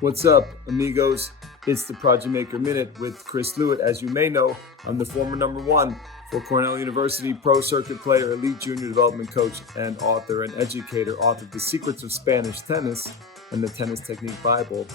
What's up, amigos? It's the Project Maker Minute with Chris Lewitt. As you may know, I'm the former number one for Cornell University, pro circuit player, elite junior development coach, and author and educator, author of The Secrets of Spanish Tennis and the Tennis Technique Bible.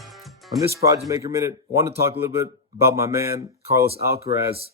On this Project Maker Minute, I want to talk a little bit about my man, Carlos Alcaraz.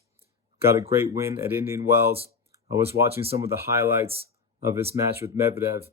Got a great win at Indian Wells. I was watching some of the highlights of his match with Medvedev,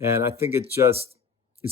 and I think it's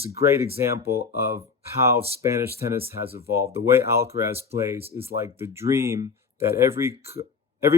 a great example of how Spanish tennis has evolved. The way Alcaraz plays is like the dream that every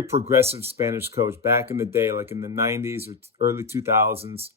progressive Spanish coach back in the day, like in the 90s or early 2000s,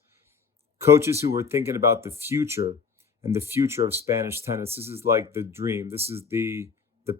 coaches who were thinking about the future and the future of Spanish tennis. This is like the dream. This is the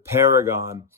paragon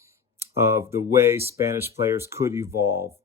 of the way Spanish players could evolve,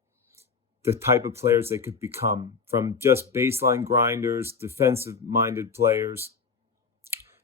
the type of players they could become, from just baseline grinders, defensive-minded players,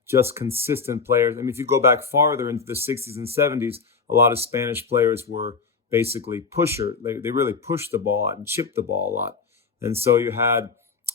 just consistent players. I mean, if you go back farther into the 60s and 70s, a lot of Spanish players were basically pusher. They really pushed the ball out and chipped the ball a lot. And so you had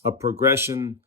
a progression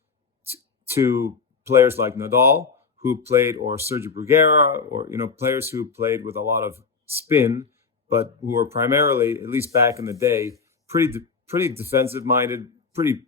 to players like Nadal, who played, or Sergio Bruguera, or players who played with a lot of spin, but who were primarily, at least back in the day, pretty defensive-minded, pretty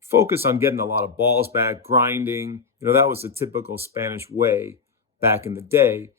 focused on getting a lot of balls back, grinding. That was the typical Spanish way back in the day.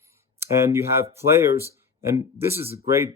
And you have players, and this is a great,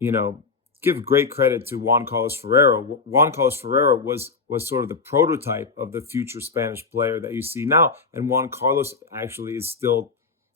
give great credit to Juan Carlos Ferrero. Juan Carlos Ferrero was sort of the prototype of the future Spanish player that you see now. And Juan Carlos actually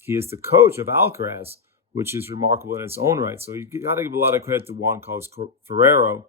he is the coach of Alcaraz, which is remarkable in its own right. So you got to give a lot of credit to Juan Carlos Ferrero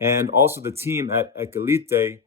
and also the team at Elite,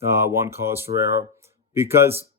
Juan Carlos Ferrero, because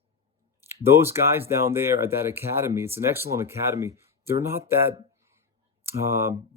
those guys down there at that academy, it's an excellent academy. They're not that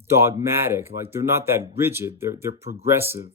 dogmatic, like they're not that rigid. They're progressive,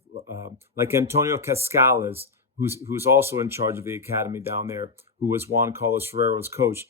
like Antonio Cascales, who's also in charge of the academy down there, who was Juan Carlos Ferrero's coach.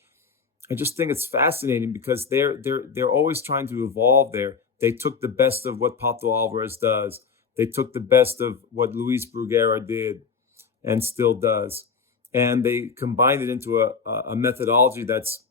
I just think it's fascinating because they're always trying to evolve there. They took the best of what Pato Alvarez does. They took the best of what Luis Bruguera did and still does. And they combined it into a methodology that's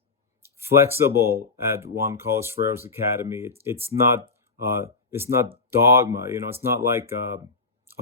flexible at Juan Carlos Ferrero's academy. It's not dogma. It's not like a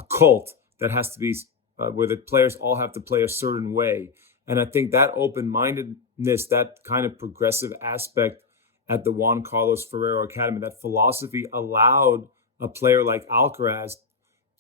cult that has to be where the players all have to play a certain way. And I think that open-mindedness, that kind of progressive aspect at the Juan Carlos Ferrero Academy, that philosophy allowed a player like Alcaraz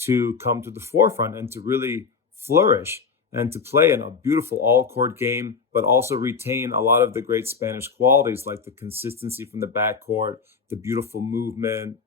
to come to the forefront and to really flourish and to play in a beautiful all-court game, but also retain a lot of the great Spanish qualities like the consistency from the backcourt, the beautiful movement,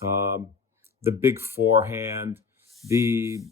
the big forehand, the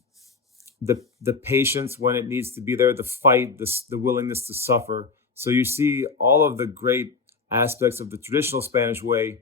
patience when it needs to be there, the fight, the willingness to suffer. So you see all of the great aspects of the traditional Spanish way,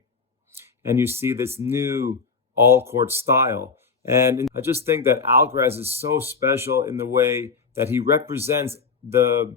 and you see this new all-court style. And I just think that Alcaraz is so special in the way that he represents the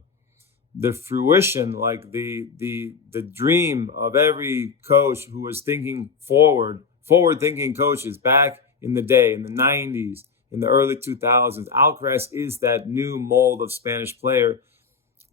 fruition, like the dream of every coach who was thinking forward-thinking coaches back in the day, in the 90s, in the early 2000s. Alcaraz is that new mold of Spanish player.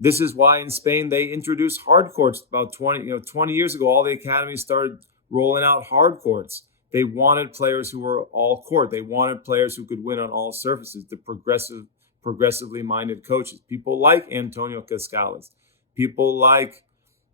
This is why in Spain they introduced hard courts about 20 years ago. All the academies started rolling out hard courts. They wanted players who were all court. They wanted players who could win on all surfaces, the progressively minded coaches. People like Antonio Cascales, people like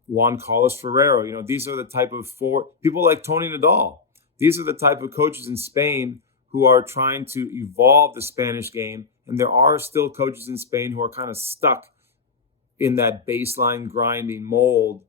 Juan Carlos Ferrero. These are the type of people like Tony Nadal. These are the type of coaches in Spain who are trying to evolve the Spanish game. And there are still coaches in Spain who are kind of stuck in that baseline grinding mold.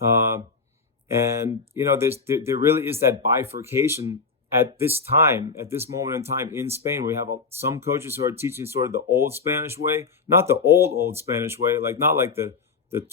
And there really is that bifurcation at this moment in time in Spain. We have some coaches who are teaching sort of the old Spanish way, not the old Spanish way, not like the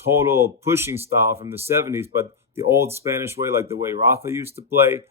total pushing style from the 70s, but the old Spanish way, like the way Rafa used to play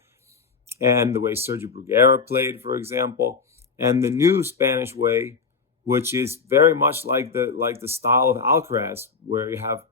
and the way Sergio Bruguera played, for example, and the new Spanish way, which is very much like the style of Alcaraz, where you have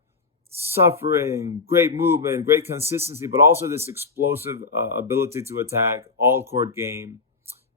suffering, great movement, great consistency, but also this explosive ability to attack, all court game,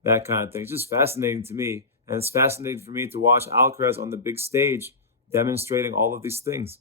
that kind of thing. It's just fascinating to me. And it's fascinating for me to watch Alcaraz on the big stage demonstrating all of these things.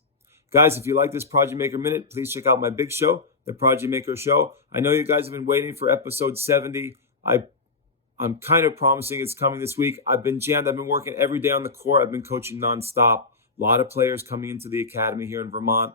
Guys, if you like this Project Maker Minute, please check out my big show, the Project Maker Show. I know you guys have been waiting for episode 70. I'm kind of promising it's coming this week. I've been jammed. I've been working every day on the court. I've been coaching nonstop. A lot of players coming into the academy here in Vermont.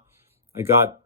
I got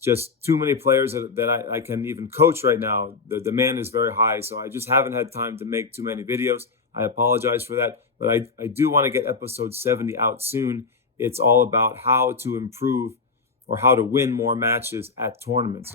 just too many players that I can even coach right now. The demand is very high, so I just haven't had time to make too many videos. I apologize for that, but I do want to get episode 70 out soon. It's all about how to improve or how to win more matches at tournaments.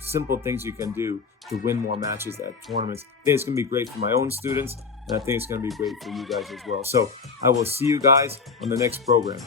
Simple things you can do to win more matches at tournaments. I think it's going to be great for my own students, and I think it's going to be great for you guys as well. So I will see you guys on the next program.